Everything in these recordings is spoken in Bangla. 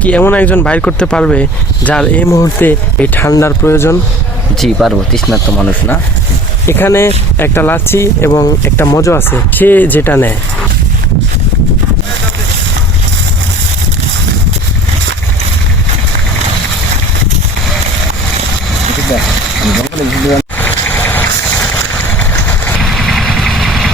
কি এমন একজন বাইর করতে পারবে যার এই মুহূর্তে এই ঠান্ডার প্রয়োজন? জি পারবো, তৃষ্ণার্ত মানুষ না। এখানে একটা লাচ্ছি এবং একটা মজো আছে, সে যেটা নেয়।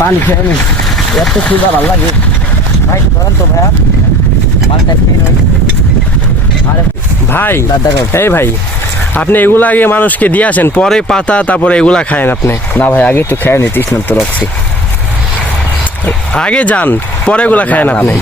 পানি খেয়ে নি, এত সুন্দর ভালো লাগে ভাই। ধরেন তো ভাইয়া পানিটা খেয়ে নিন। আরে ভাই দাদা এই ভাই, আপনি এগুলা আগে মানুষকে দিয়ে আসেন, পরে পাতা, তারপরে এগুলা খায়েন আপনি। না ভাই, আগে একটু খেয়ে নি, তৃষ্ণার্ত রাখছি। আগে যান, পরে এগুলা খায়েন না, না আপনি। ভাই।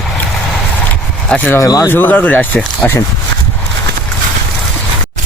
আচ্ছা ভাই, মানুষ উপকার করে আসছে, আসেন।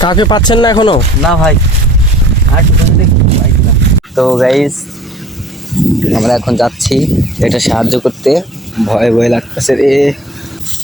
কাউকে পাচ্ছেন না এখনো? না ভাই, তো গাইস আমরা এখন যাচ্ছি এটা সাহায্য করতে। ভয় ভয় লাগতেছে রে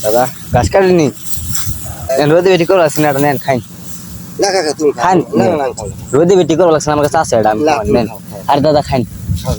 দাদা। গাছ কাটেনি, রোদে বেটি করে লাগছে না, এটা নেন খাইন। খান রোদে বেটি করে লাগছে না, আমার কাছে আছে এটা, নেন। আর দাদা খাইন,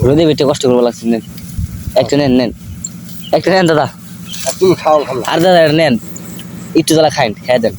রোদে বেটি কষ্ট করবো লাগছে, নেন একটা, নেন নেন একটা নেন দাদা। তুমি খাও, আর দাদা এটা নেন, একটু দাদা খাইন, খেয়ে দেন,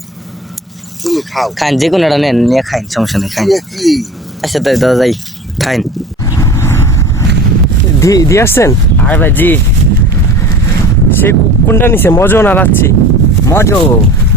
তুমি খাও। খাইন, যে কোনো একটা নেন, নিয়ে খাইন, সমস্যা নেই, খাইন। আচ্ছা তাই দাদা যাই, খাইন। দিয়ে আসছেন? আরে ভাই জি, সে কোনটা নিছে, মজো না লাচ্ছি? মজো।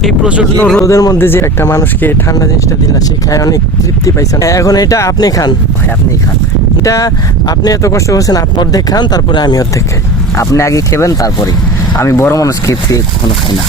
এই প্রচন্ড রোদের মধ্যে যে একটা মানুষকে ঠান্ডা জিনিসটা দিলা, সে খায় অনেক তৃপ্তি পাইছেন। এখন এটা আপনি খান, ভাই আপনি খান, এটা আপনি এত কষ্ট করছেন, আপনি অর্ধেক খান, তারপরে আমি অর্ধেক খাই। আপনি আগে খেবেন, তারপরে আমি বড় মানুষ খেয়ে কখনো খাই না।